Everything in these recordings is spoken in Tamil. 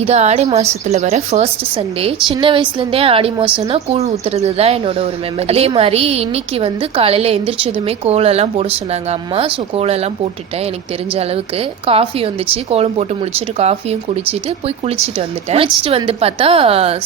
இது ஆடி மாதத்தில் வர ஃபர்ஸ்ட் சண்டே. சின்ன வயசுலேருந்தே ஆடி மாதம்னா கூழ் ஊற்றுறது தான் என்னோட ஒரு மெமரி. அதே மாதிரி இன்னைக்கு வந்து காலையில் எந்திரிச்சதுமே கோலம்லாம் போட சொன்னாங்க அம்மா. ஸோ கோலம்லாம் போட்டுட்டேன் எனக்கு தெரிஞ்ச அளவுக்கு. காஃபி வந்துச்சு, கோலம் போட்டு முடிச்சுட்டு காஃபியும் குடிச்சிட்டு போய் குளிச்சுட்டு வந்துட்டேன். குளிச்சுட்டு வந்து பார்த்தா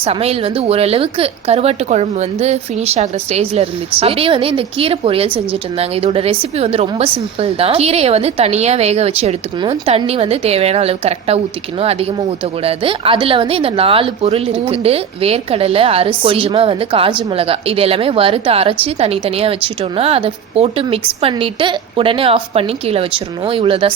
சமையல் வந்து ஓரளவுக்கு கருவாட்டு குழம்பு வந்து ஃபினிஷ் ஆகிற ஸ்டேஜில் இருந்துச்சு. அப்படியே வந்து இந்த கீரை பொரியல் செஞ்சுட்டு இருந்தாங்க. இதோட ரெசிபி வந்து ரொம்ப சிம்பிள் தான். கீரையை வந்து தனியாக வேக வச்சு எடுத்துக்கணும். தண்ணி வந்து தேவையான அளவு கரெக்டாக ஊற்றிக்கணும், அதிகமாக ஊற்றக்கூடாது. அதுல வந்து இந்த 4 பொருள் பூண்டு, வேர்க்கடலை, அரிசி, கொஞ்சமா வந்து காஞ்ச மிளகாய், இது எல்லாமே வறுத்து அரைச்சி தனித்தனியா வச்சுட்டோம்னா அதை போட்டு மிக்ஸ் பண்ணிட்டு உடனே ஆஃப் பண்ணி கீழே வச்சிடணும். இவ்வளவுதான்,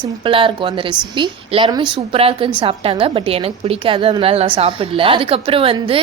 சிம்பிளா இருக்கும் அந்த ரெசிபி. எல்லாருமே சூப்பரா இருக்குன்னு சாப்பிட்டாங்க. பட் எனக்கு பிடிக்காது, அதனால நான் சாப்பிடல. அதுக்கப்புறம் வந்து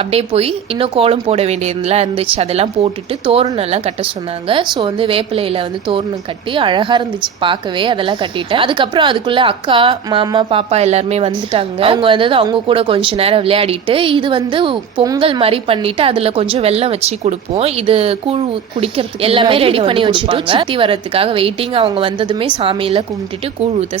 அப்படியே போய் இன்னும் கோலம் போட வேண்டியதுலாம் இருந்துச்சு, அதெல்லாம் போட்டுட்டு தோரணம் எல்லாம் கட்ட சொன்னாங்க. ஸோ வந்து வேப்பிலையில வந்து தோரணம் கட்டி அழகா இருந்துச்சு பார்க்கவே. அதெல்லாம் கட்டிட்டேன். அதுக்கப்புறம் அதுக்குள்ள அக்கா, மாமா, பாப்பா எல்லாருமே வந்துட்டாங்க. அவங்க வந்தது, அவங்க கூட கொஞ்ச நேரம் விளையாடிட்டு, இது வந்து பொங்கல் மாதிரி பண்ணிட்டு அதுல கொஞ்சம் வெல்லம் வச்சு கொடுப்போம். இது கூழ் குடிக்கிறதுக்கு எல்லாமே ரெடி பண்ணி வச்சுட்டு சித்தி வரதுக்காக வெயிட்டிங். அவங்க வந்ததுமே சாமியெல்லாம் கும்பிட்டுட்டு கூழ் ஊற்ற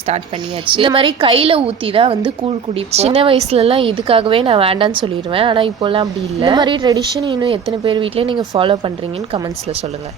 ஸ்டார்ட் பண்ணியாச்சு. இந்த மாதிரி கையில ஊத்தி தான் வந்து கூழ் குடிப்போம். சின்ன வயசுல எல்லாம் இதுக்காகவே நான் வேண்டான்னு சொல்லிடுவேன். ஆனா இப்போல்லாம் அப்படி இல்லை. இந்த மாதிரி ட்ரெடிஷன் இன்னும் எத்தனை பேர் வீட்லயே நீங்க ஃபாலோ பண்றீங்கன்னு கமெண்ட்ஸ்ல சொல்லுங்க.